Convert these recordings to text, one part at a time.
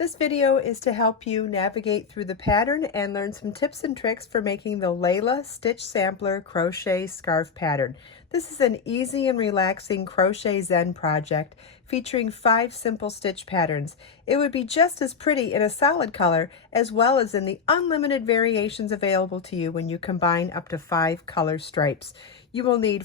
This video is to help you navigate through the pattern and learn some tips and tricks for making the Layla Stitch Sampler Crochet Scarf Pattern. This is an easy and relaxing crochet zen project featuring 5 simple stitch patterns. It would be just as pretty in a solid color as well as in the unlimited variations available to you when you combine up to 5 color stripes. You will need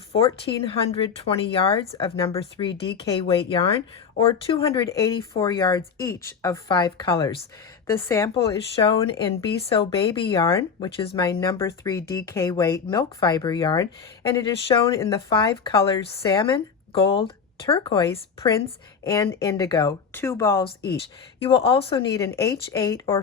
1,420 yards of number 3 DK weight yarn or 284 yards each of 5 colors. The sample is shown in Be So Baby yarn, which is my number 3 DK weight milk fiber yarn, and it is shown in the 5 colors salmon, gold, turquoise, prince, and indigo, 2 balls each. You will also need an H8 or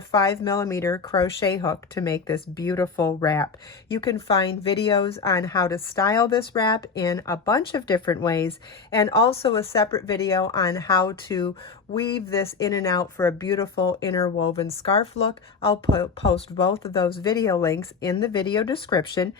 5mm crochet hook to make this beautiful wrap. You can find videos on how to style this wrap in a bunch of different ways, and also a separate video on how to weave this in and out for a beautiful interwoven scarf look. I'll post both of those video links in the video description.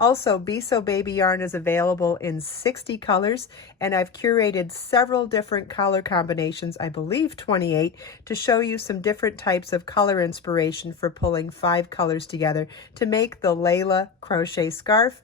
Also, Be So Baby yarn is available in 60 colors, and I've curated several different color combinations, I believe 28, to show you some different types of color inspiration for pulling 5 colors together to make the Layla crochet scarf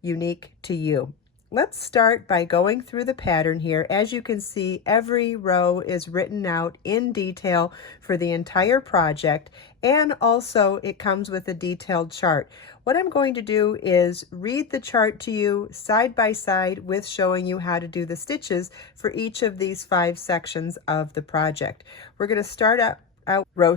unique to you. Let's start by going through the pattern here. As you can see, every row is written out in detail for the entire project, and also it comes with a detailed chart. What I'm going to do is read the chart to you side by side with showing you how to do the stitches for each of these 5 sections of the project. We're going to start out row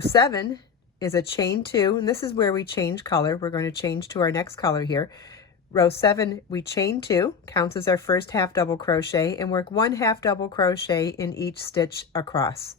7 is a chain 2, and this is where we change color. We're going to change to our next color here. Row 7, we chain 2, counts as our first half double crochet, and work 1 half double crochet in each stitch across.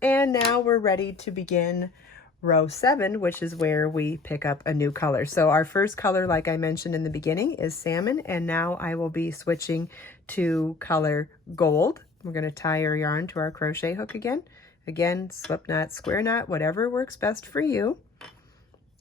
And now we're ready to begin row 7, which is where we pick up a new color. So our first color, like I mentioned in the beginning, is salmon, and now I will be switching to color gold. We're going to tie our yarn to our crochet hook again. Again, slip knot, square knot, whatever works best for you.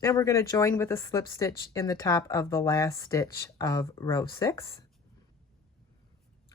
And we're going to join with a slip stitch in the top of the last stitch of row 6.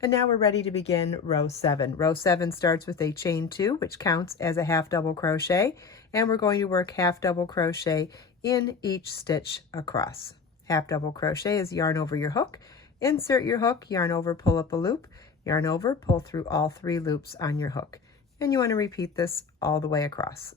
And now we're ready to begin row 7. Row 7 starts with a chain 2, which counts as a half double crochet, and we're going to work half double crochet in each stitch across. Half double crochet is yarn over your hook, insert your hook, yarn over, pull up a loop, yarn over, pull through all 3 loops on your hook. And you want to repeat this all the way across.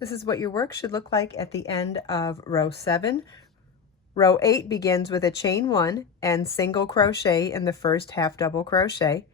This is what your work should look like at the end of row 7. Row 8 begins with a chain 1 and single crochet in the first half double crochet.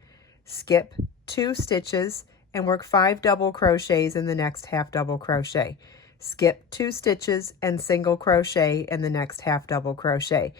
Skip 2 stitches and work 5 double crochets in the next half double crochet. Skip 2 stitches and single crochet in the next half double crochet.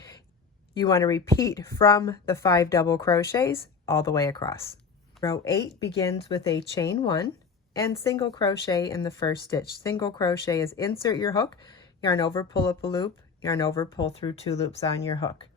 You want to repeat from the 5 double crochets all the way across. Row 8 begins with a chain 1 and single crochet in the first stitch. Single crochet is insert your hook, yarn over, pull up a loop, yarn over, pull through 2 loops on your hook.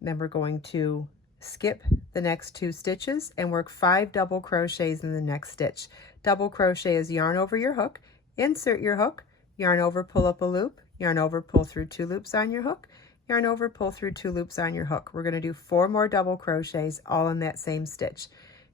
Then we're going to skip the next 2 stitches and work 5 double crochets in the next stitch. Double crochet is yarn over your hook, insert your hook, yarn over, pull up a loop, yarn over, pull through 2 loops on your hook, yarn over, pull through 2 loops on your hook. We're going to do 4 more double crochets all in that same stitch.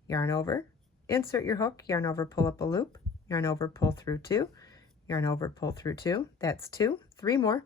Yarn over, insert your hook, yarn over, pull up a loop, yarn over, pull through 2, yarn over, pull through 2. That's 2. 3 more.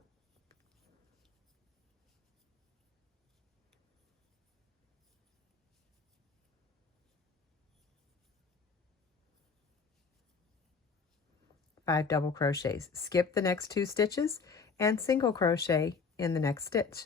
Five double crochets. Skip the next 2 stitches and single crochet in the next stitch.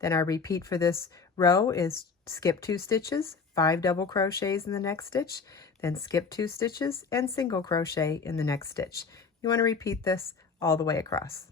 Then our repeat for this row is skip 2 stitches, 5 double crochets in the next stitch, then skip 2 stitches and single crochet in the next stitch. You want to repeat this all the way across.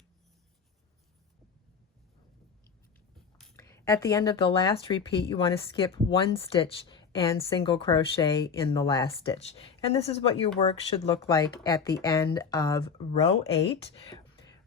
At the end of the last repeat, you want to skip 1 stitch and single crochet in the last stitch. And this is what your work should look like at the end of row 8.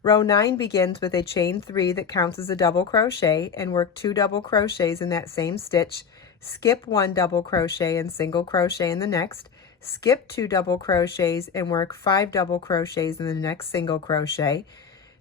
Row 9 begins with a chain 3 that counts as a double crochet, and work 2 double crochets in that same stitch. Skip 1 double crochet and single crochet in the next. Skip 2 double crochets and work 5 double crochets in the next single crochet.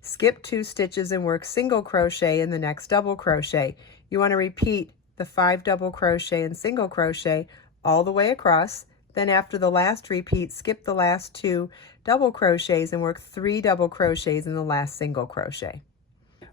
Skip 2 stitches and work single crochet in the next double crochet. You want to repeat the 5 double crochet and single crochet all the way across. Then after the last repeat, skip the last 2 double crochets and work 3 double crochets in the last single crochet.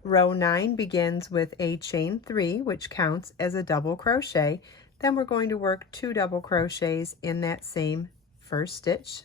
Row 9 begins with a chain 3, which counts as a double crochet. Then we're going to work 2 double crochets in that same first stitch.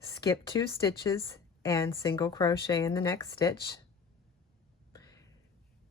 Skip 2 stitches and single crochet in the next stitch.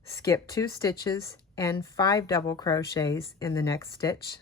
Skip 2 stitches and 5 double crochets in the next stitch.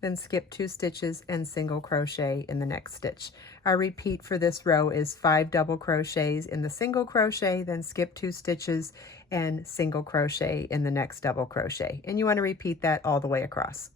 Then skip 2 stitches and single crochet in the next stitch. Our repeat for this row is 5 double crochets in the single crochet, then skip 2 stitches and single crochet in the next double crochet. And you want to repeat that all the way across.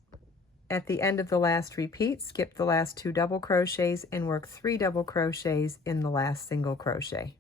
At the end of the last repeat, skip the last 2 double crochets and work 3 double crochets in the last single crochet.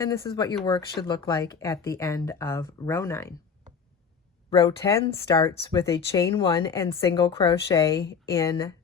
And this is what your work should look like at the end of row 9. Row 10 starts with a chain 1 and single crochet in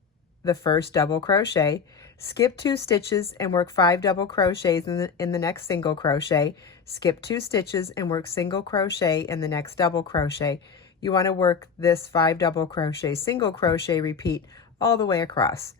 the first double crochet. Skip 2 stitches and work 5 double crochets in the next single crochet. Skip 2 stitches and work single crochet in the next double crochet. You want to work this 5 double crochet single crochet repeat all the way across.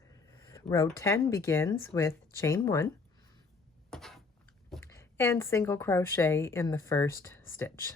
Row 10 begins with chain 1 and single crochet in the first stitch.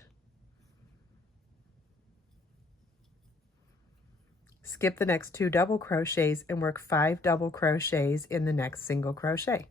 Skip the next 2 double crochets and work 5 double crochets in the next single crochet.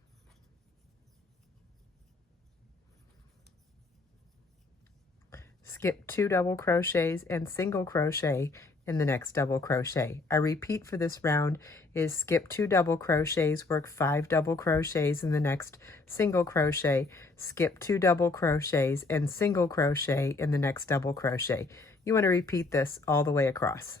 Skip 2 double crochets and single crochet in the next double crochet. Our repeat for this round is skip 2 double crochets, work 5 double crochets in the next single crochet, skip 2 double crochets and single crochet in the next double crochet. You want to repeat this all the way across.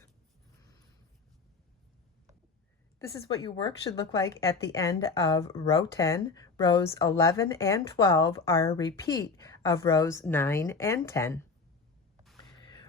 This is what your work should look like at the end of row 10. Rows 11 and 12 are a repeat of rows 9 and 10.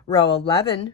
Row 11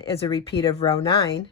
is a repeat of row 9.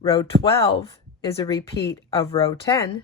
Row 12 is a repeat of row 10.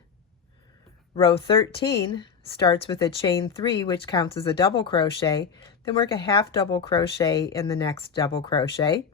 Row 13 starts with a chain 3, which counts as a double crochet. Then work a half double crochet in the next double crochet.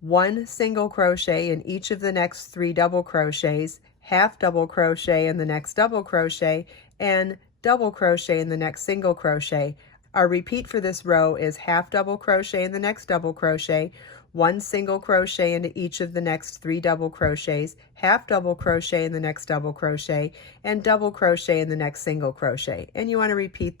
1 single crochet in each of the next 3 double crochets, half double crochet in the next double crochet, and double crochet in the next single crochet. Our repeat for this row is half double crochet in the next double crochet, 1 single crochet into each of the next 3 double crochets, half double crochet in the next double crochet, and double crochet in the next single crochet. And you want to repeat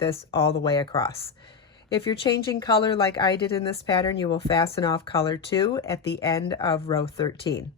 this all the way across. If you're changing color like I did in this pattern, you will fasten off color 2 at the end of row 13.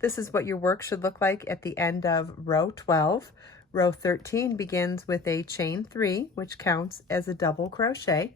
This is what your work should look like at the end of row 12. Row 13 begins with a chain 3, which counts as a double crochet.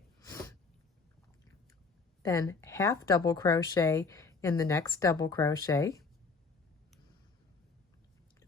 Then half double crochet in the next double crochet.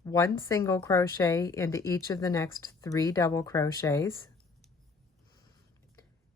1 single crochet into each of the next 3 double crochets.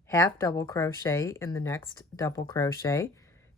Half double crochet in the next double crochet,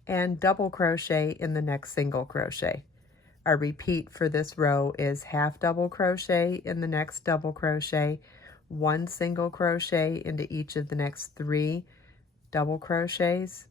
and double crochet in the next single crochet. Our repeat for this row is half double crochet in the next double crochet, 1 single crochet into each of the next 3 double crochets,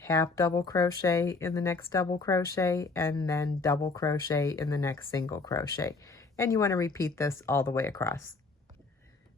half double crochet in the next double crochet, and then double crochet in the next single crochet. And you want to repeat this all the way across.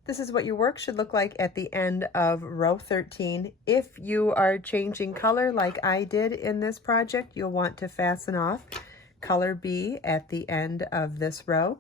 This is what your work should look like at the end of row 13. If you are changing color like I did in this project, you'll want to fasten off color B at the end of this row.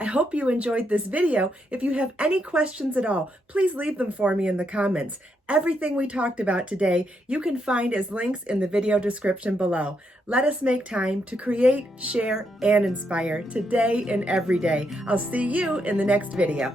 I hope you enjoyed this video. If you have any questions at all, please leave them for me in the comments. Everything we talked about today, you can find as links in the video description below. Let us make time to create, share, and inspire today and every day. I'll see you in the next video.